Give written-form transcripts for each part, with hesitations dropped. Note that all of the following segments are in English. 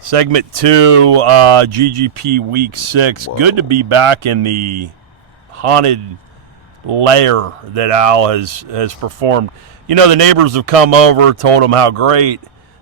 Segment 2, GGP Week 6. Whoa. Good to be back in the haunted lair that Al has performed. You know, the neighbors have come over, told him how great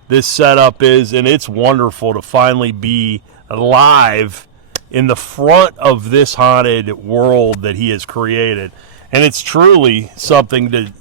this setup is, and it's wonderful to finally be live in the front of this haunted world that he has created. And it's truly something to,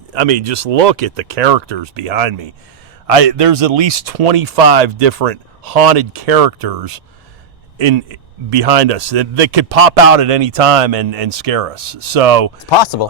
just look at the characters behind me. There's at least 25 different haunted characters behind us that could pop out at any time and scare us. So It's possible.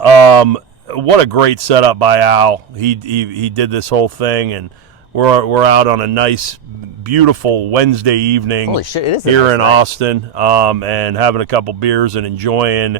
what a great setup by Al. He did this whole thing, and we're out on a nice, beautiful Wednesday evening. Holy shit, it is here nice in night. Austin, and having a couple beers and enjoying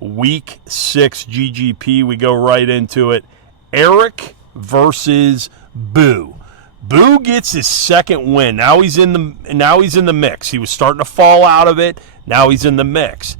Week 6 GGP. We go right into it. Eric versus Boo. Boo gets his second win. Now he's in the mix. He was starting to fall out of it. Now he's in the mix.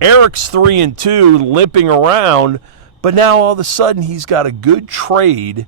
Eric's 3-2, limping around, but now all of a sudden he's got a good trade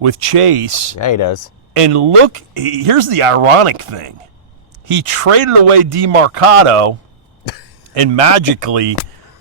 with Chase. Yeah, he does. And look, here's the ironic thing. He traded away DeMarcado and magically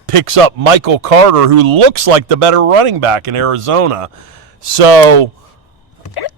picks up Michael Carter, who looks like the better running back in Arizona. So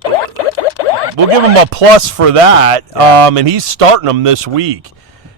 we'll give him a plus for that. And he's starting them this week.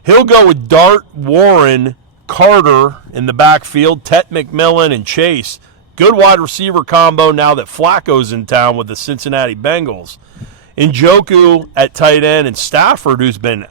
He'll go with Dart, Warren, Carter in the backfield, Tet McMillan, and Chase. Good wide receiver combo now that Flacco's in town with the Cincinnati Bengals. Njoku at tight end, and Stafford, who's been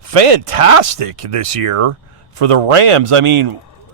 fantastic this year for the Rams.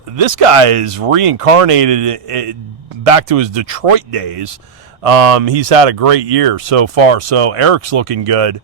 This guy is reincarnated back to his Detroit days. He's had a great year so far, so Eric's looking good.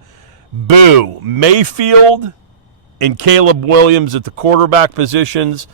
Boo. Mayfield and Caleb Williams at the quarterback positions.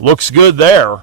Looks good there.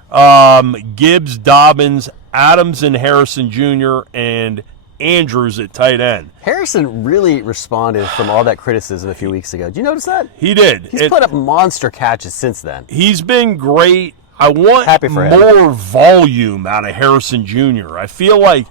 Gibbs, Dobbins, Adams and Harrison Jr., and Andrews at tight end. Harrison really responded from all that criticism a few weeks ago. Did you notice that? He did. He's put up monster catches since then. He's been great. I want Happy for him. more volume out of Harrison Jr. I feel like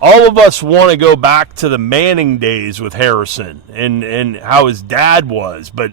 all of us want to go back to the Manning days with Harrison and how his dad was. But,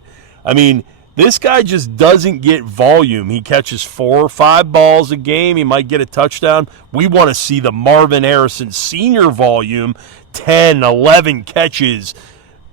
this guy just doesn't get volume. He catches 4 or 5 balls a game. He might get a touchdown. We want to see the Marvin Harrison Sr. volume, 10, 11 catches,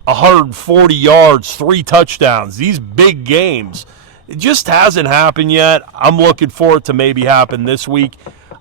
140 yards, 3 touchdowns. These big games. It just hasn't happened yet. I'm looking for it to maybe happen this week.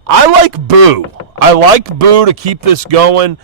I like Boo. I like Boo to keep this going.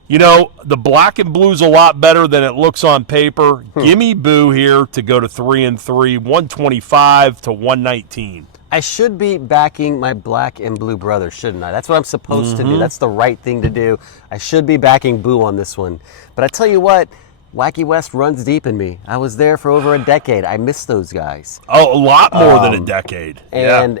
The black and blue's a lot better than it looks on paper. Give me Boo here to go to 3-3, 125 to 119. I should be backing my black and blue brother, shouldn't I? That's what I'm supposed to do. That's the right thing to do. I should be backing Boo on this one. But I tell you what, Wacky West runs deep in me. I was there for over a decade. I miss those guys. Oh, a lot more than a decade. And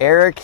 Eric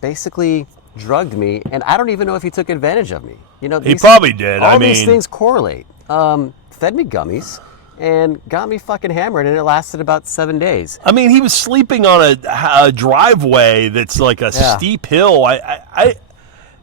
basically drugged me, and I don't even know if he took advantage of me. He probably did. All these things correlate. Fed me gummies and got me fucking hammered, and it lasted about 7 days. He was sleeping on a driveway that's like a steep hill.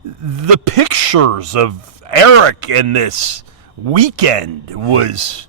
The pictures of Eric in this weekend was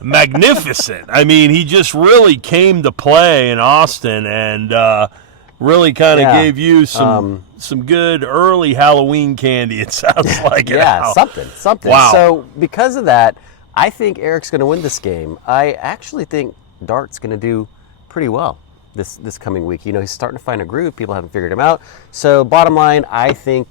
magnificent. He just really came to play in Austin and really kind of gave you some good early Halloween candy, it sounds like. Something. Wow. So because of that, I think Eric's going to win this game. I actually think Dart's going to do pretty well this coming week. He's starting to find a groove. People haven't figured him out. So bottom line, I think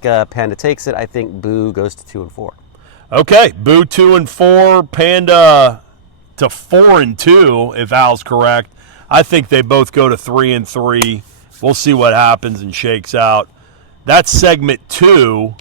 Panda takes it. I think Boo goes to 2-4. Okay, Boo 2-4, Panda to 4-2, if Al's correct. I think they both go to 3-3. We'll see what happens and shakes out. That's segment 2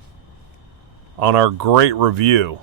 on our great review.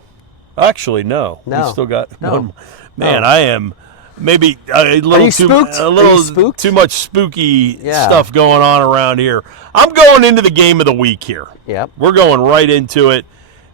Actually, no. We still got one. Man, I am maybe a little too much spooky stuff going on around here. I'm going into the game of the week here. Yep. We're going right into it.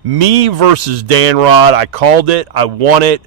Me versus Dan Rod. I called it. I won it.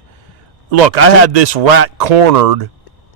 Look, I had this rat cornered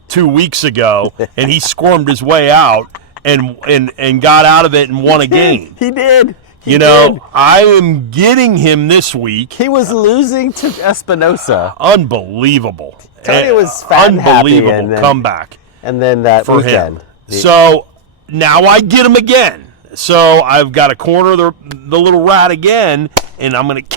2 weeks ago, and he squirmed his way out and got out of it and won a game. He did. You know, I am getting him this week. He was losing to Espinosa. Unbelievable. Tony was fat and happy, unbelievable and then- comeback And then that for weekend. him. So now I get him again. So I've got to corner the little rat again, and I'm going to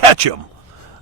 catch him.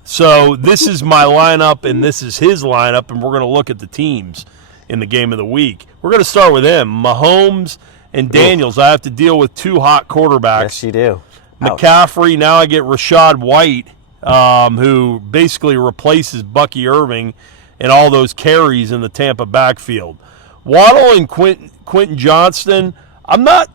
So this is my lineup, and this is his lineup, and we're going to look at the teams in the game of the week. We're going to start with him, Mahomes and Daniels. I have to deal with two hot quarterbacks. Yes, you do. Ouch. McCaffrey, now I get Rashad White, who basically replaces Bucky Irving and all those carries in the Tampa backfield. Waddle and Quentin Johnston, I'm not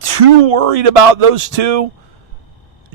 too worried about those two.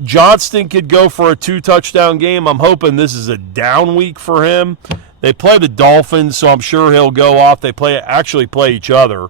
Johnston could go for a 2-touchdown game. I'm hoping this is a down week for him. They play the Dolphins, so I'm sure he'll go off. They actually play each other.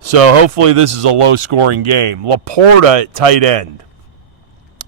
So hopefully this is a low-scoring game. Laporta at tight end.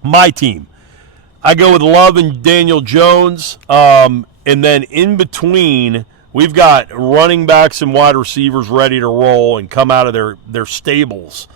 My team. I go with Love and Daniel Jones. And then in between, we've got running backs and wide receivers ready to roll and come out of their stables.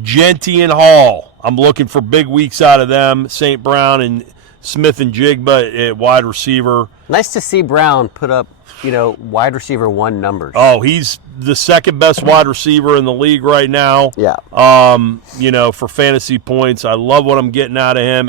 Genty and Hall. I'm looking for big weeks out of them. St. Brown and Smith and Jigba at wide receiver. Nice to see Brown put up, wide receiver 1 numbers. Oh, he's the second best wide receiver in the league right now. Yeah. For fantasy points. I love what I'm getting out of him.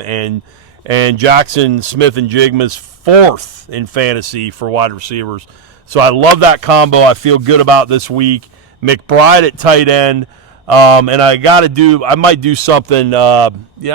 And Jackson Smith and Jigma's 4th in fantasy for wide receivers. So I love that combo. I feel good about this week. McBride at tight end. And I might do something. I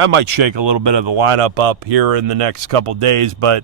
might shake a little bit of the lineup up here in the next couple days, but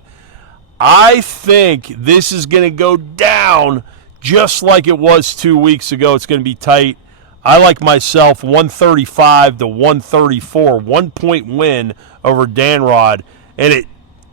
I think this is going to go down just like it was 2 weeks ago. It's going to be tight. I like myself 135 to 134, 1-point win over Danrod, and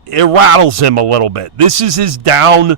it rattles him a little bit. This is his down.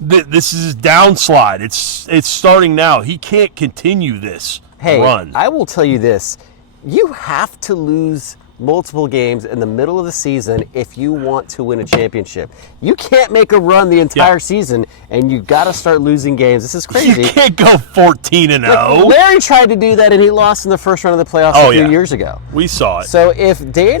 This is his downslide. It's starting now. He can't continue this. Hey, run. I will tell you this. You have to lose multiple games in the middle of the season if you want to win a championship. You can't make a run the entire season, and you got to start losing games. This is crazy. You can't go 14-0. Larry tried to do that, and he lost in the first round of the playoffs a few years ago. We saw it. So if Dan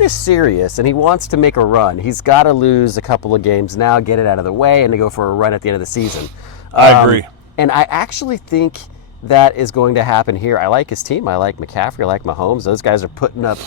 is serious and he wants to make a run, he's got to lose a couple of games now, get it out of the way, and to go for a run at the end of the season. I agree. And I actually think that is going to happen here. I like his team. I like McCaffrey. I like Mahomes. Those guys are putting up,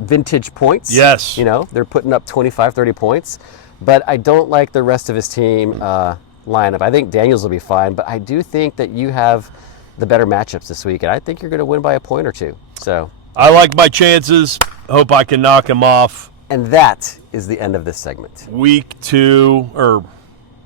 vintage points. Yes. They're putting up 25, 30 points. But I don't like the rest of his team lineup. I think Daniels will be fine, but I do think that you have the better matchups this week, and I think you're going to win by a point or two. So I like my chances. Hope I can knock him off. And that is the end of this segment. Week 2, or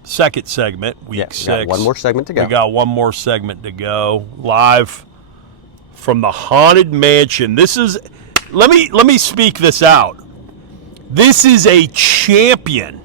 second segment, week 6. Got one more segment to go. We got one more segment to go. Live from the Haunted Mansion. This is, let me speak this out. This is a champion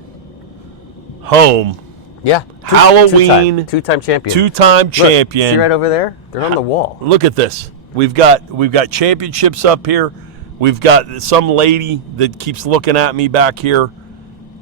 home. Yeah. Halloween. Two-time champion. Two-time Look, champion. see right over there? They're on the wall. Look at this. We've got championships up here. We've got some lady that keeps looking at me back here.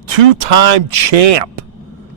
2-time champ.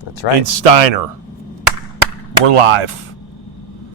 That's right. In Steiner. We're live.